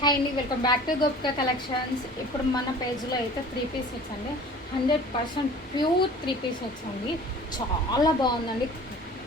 Hi అండి, welcome back to Gopika collections. ఇప్పుడు మన పేజ్లో అయితే 3 పీస్ సెట్స్ అండి. 100% ప్యూర్ 3 పీస్ సెట్స్ అండి. చాలా బాగుందండి.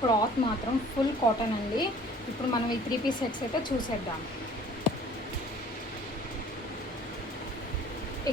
క్లాత్ మాత్రం ఫుల్ కాటన్ అండి. ఇప్పుడు మనం ఈ 3 పీస్ సెట్స్ అయితే చూసేద్దాం.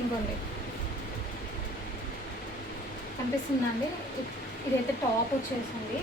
ఇంకోండి కనిపిస్తుందండి. ఇదైతే టాప్ వచ్చేసింది.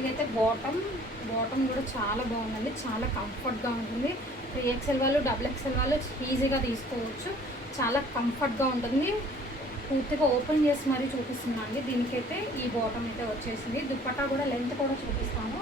ఇదైతే బాటమ్ కూడా చాలా బాగుందండి. చాలా కంఫర్ట్గా ఉంటుంది. 3XL వాళ్ళు, XXL వాళ్ళు ఈజీగా తీసుకోవచ్చు. చాలా కంఫర్ట్గా ఉంటుంది. పూర్తిగా ఓపెన్ చేసి మరీ చూపిస్తున్నాను అండి. దీనికైతే ఈ బాటమ్ అయితే వచ్చేసింది. దుప్పట్టా కూడా లెంత్ కూడా చూపిస్తాను.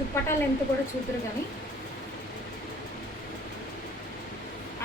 దుప్పట్టా లెంత్ కూడా చూద్దరు. కానీ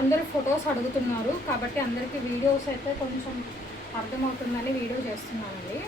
అందరూ ఫొటోస్ అడుగుతున్నారు కాబట్టి అందరికీ వీడియోస్ అయితే కొంచెం అర్థమవుతుందని వీడియో చేస్తున్నానండి.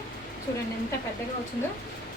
చూడండి ఎంత పెద్దగా వచ్చిందో.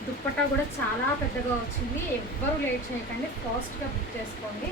దుప్పట్టా కూడా చాలా పెద్దగా వచ్చింది. ఎవ్వరూ లేట్ చేయకండి, ఫాస్ట్గా బుక్ చేసుకోండి.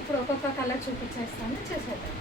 ఇప్పుడు ఒక్కొక్క కలర్ చూపించేస్తాను, చేసేద్దాం.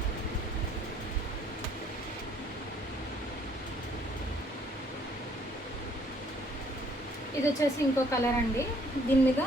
ఇది వచ్చేసి ఇంకో కలర్ అండి. దీని మీద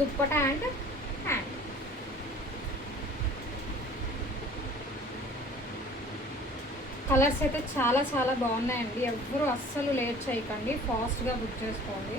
దుప్పట్టా అండ్ హ్యాండ్. కలర్స్ అయితే చాలా చాలా బాగున్నాయండి. ఎవ్వరూ అస్సలు లేట్ చేయకండి, ఫాస్ట్గా బుక్ చేసుకోండి.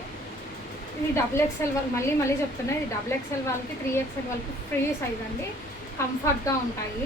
ఇది XXL వాళ్ళు, మళ్ళీ చెప్తున్నా, ఇది XXL వాళ్ళకి, 3XL వాళ్ళకి ఫ్రీ సైజ్ అండి. కంఫర్ట్గా ఉంటాయి.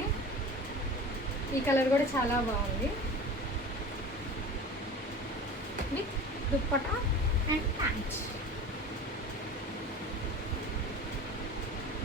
ఈ కలర్ కూడా చాలా బాగుంది. With dupatta and pants.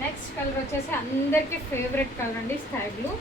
Next colour వచ్చేసి అందరికీ ఫేవరెట్ కలర్ అండి, స్కై బ్లూ.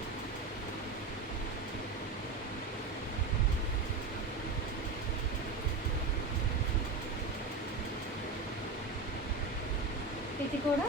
ఇది కూడా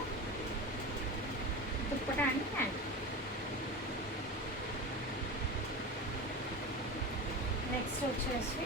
దుప్పట్టా అండ్ హ్యాండ్. నెక్స్ట్ వచ్చేసి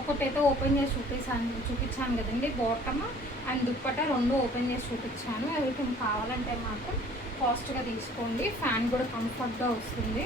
ఒకటైతే ఓపెన్ చేసి చూపించాను కదండి. బాటమ్ అండ్ దుప్పట్టా రెండు ఓపెన్ చేసి చూపించాను. ఎవరికైనా కావాలంటే మాత్రం ఫాస్ట్గా తీసుకోండి. ఫ్యాన్ కూడా కంఫర్ట్గా వస్తుంది.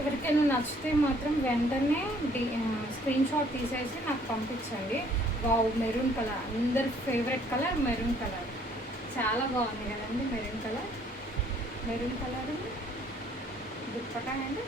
ఎవరికైనా నచ్చితే మాత్రం వెంటనే స్క్రీన్ షాట్ తీసేసి నాకు పంపించండి. వావ్, మెరూన్ కలర్, అందరి ఫేవరెట్ కలర్ మెరూన్ కలర్. చాలా బాగుంది కదండి maroon colour dupatta and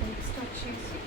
next వచ్చేసి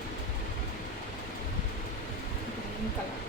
గ్రీన్ కలర్.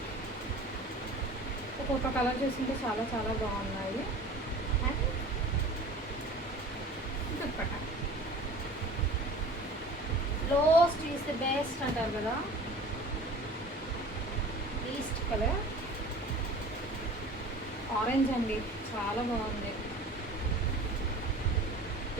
ఒక్కొక్క కలర్ చూస్తుంటే చాలా చాలా బాగున్నాయి. And dupatta. Lost is the best అంటారు కదా. ఈస్ట్ కలర్ ఆరెంజ్ అండి, చాలా బాగుంది.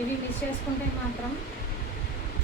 ఇవి మిస్ చేసుకుంటే మాత్రం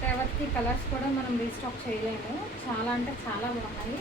తర్వాతకి కలర్స్ కూడా మనం రీస్టాక్ చేయలేము. చాలా అంటే చాలా బాగున్నాయి.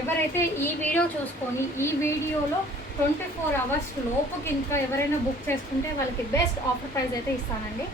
ఎవరైతే ఈ వీడియో చూసుకొని ఈ వీడియోలో 24 hours లోపుకి ఇంకా ఎవరైనా బుక్ చేసుకుంటే వాళ్ళకి బెస్ట్ ఆఫర్ ప్రైస్ అయితే ఇస్తానండి.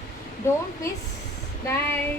Don't miss. బాయ్.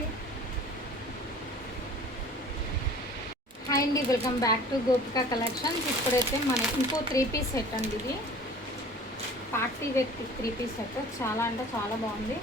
హాయ్ అండి, welcome back to Gopika collections. ఇప్పుడైతే మన ఇంకో 3 పీస్ సెట్ అండి. ఇది పార్టీ వేర్ 3 పీస్ సెట్. చాలా అంటే చాలా బాగుంది.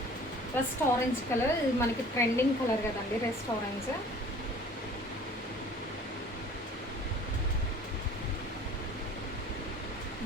రస్ట్ ఆరెంజ్ కలర్, ఇది మనకి ట్రెండింగ్ కలర్ కదండి, rust orange.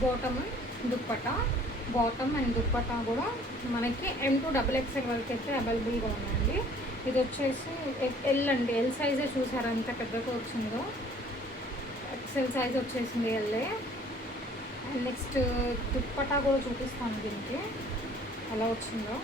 Bottom and dupatta కూడా మనకి M2 XXL వరకు అయితే అవైలబుల్గా ఉందండి. ఇది వచ్చేసి ఎల్ అండి. ఎల్ సైజే చూసారా ఎంత పెద్దగా వచ్చిందో. XL సైజ్ వచ్చేసింది ఎల్ఏ. అండ్ నెక్స్ట్ దుప్పట్టా కూడా చూపిస్తాను దీనికి ఎలా వచ్చిందో.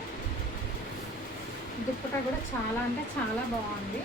దుప్పట్టా కూడా చాలా అంటే చాలా బాగుంది.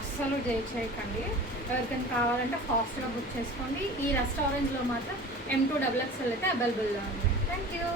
అస్సలు చేయకండి. ఎవరికైనా కావాలంటే ఫాస్ట్గా బుక్ చేసుకోండి. ఈ రెస్ట్ ఆరెంజ్లో మాత్రం M2 XXL అయితే అవైలబుల్గా ఉంది. Thank you.